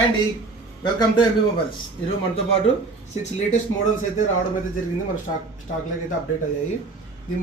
అండి welcome to MB mobiles. ఈరోజు మనతో పాటు 6 లేటెస్ట్ మోడల్స్ అయితే రావడం అయితే జరిగింది. మన స్టాక్లోకి అయితే అప్డేట్ అయ్యాయి. ఈ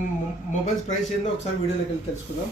మొబైల్స్ ప్రైస్ ఏందో ఒకసారి వీడియోలోకి వెళ్ళి తెలుసుకుందాం.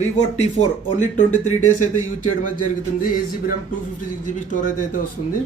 వివో T4 ఓన్లీ 23 డేస్ అయితే యూజ్ చేయడం అయితే జరుగుతుంది. 8GB ర్యామ్ 256GB స్టోరేజ్ అయితే వస్తుంది.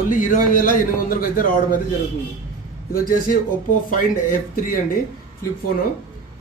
ఓన్లీ 20,800కి అయితే రావడం అయితే జరుగుతుంది. ఇది వచ్చేసి ఒప్పో ఫైండ్ F3 అండి, ఫ్లిప్ ఫోన్.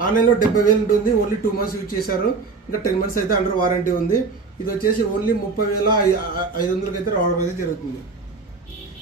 ఆన్లైన్లో 70,000 ఉంటుంది. ఓన్లీ 2 months యూజ్ చేశారు. ఇంకా 10 months అయితే అండర్ వారంటీ ఉంది. ఇది వచ్చేసి ఓన్లీ 30,500కి అయితే రావడం అయితే జరుగుతుంది.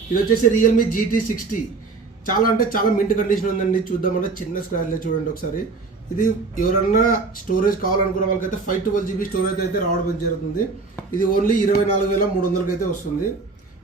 ఇది వచ్చేసి రియల్మీ GT60. చాలా అంటే చాలా మింట్ కండిషన్ ఉందండి. చూద్దామంటే చిన్న స్క్రాచ్లో చూడండి ఒకసారి. ఇది ఎవరన్నా స్టోరేజ్ కావాలనుకున్న వాళ్ళకైతే 512GB స్టోరేజ్ అయితే రావడం జరుగుతుంది. ఇది ఓన్లీ 24,300కి అయితే వస్తుంది.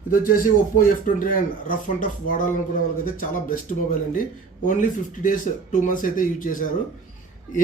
ఇది వచ్చేసి Oppo F29 rough and tough వాడాలనుకునే వాళ్ళకైతే చాలా బెస్ట్ మొబైల్ అండి. ఓన్లీ 50 days 2 months అయితే యూజ్ చేశారు.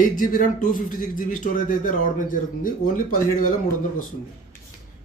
8GB ర్యామ్ 256GB స్టోరేజ్ అయితే రావడం జరుగుతుంది. ఓన్లీ 17,300కి వస్తుంది.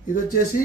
ఇది వచ్చేసి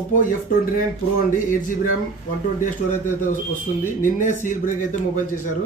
ఒప్పో F29 Pro అండి. 8GB ర్యామ్ 128 స్టోరేజ్ అయితే వస్తుంది. నిన్నే సీల్ బ్రేక్ అయితే మొబైల్ చేశారు.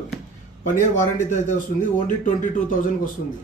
1 year వారంటీతో అయితే వస్తుంది. ఓన్లీ 22,000కి వస్తుంది.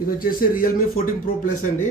ఇది వచ్చేసి రియల్మీ 14 Pro Plus అండి.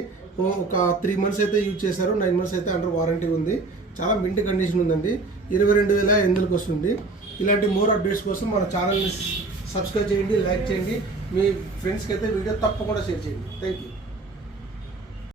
ఒక 3 months అయితే యూజ్ చేశారు. 9 months అయితే అండర్ వారంటీ ఉంది. చాలా మింట్ కండిషన్ ఉందండి. 22,500కి వస్తుంది. ఇలాంటి మోర్ అప్డేట్స్ కోసం మన ఛానల్ని సబ్స్క్రైబ్ చేయండి, లైక్ చేయండి, మీ ఫ్రెండ్స్కి అయితే వీడియో తప్పకుండా షేర్ చేయండి. Thank you.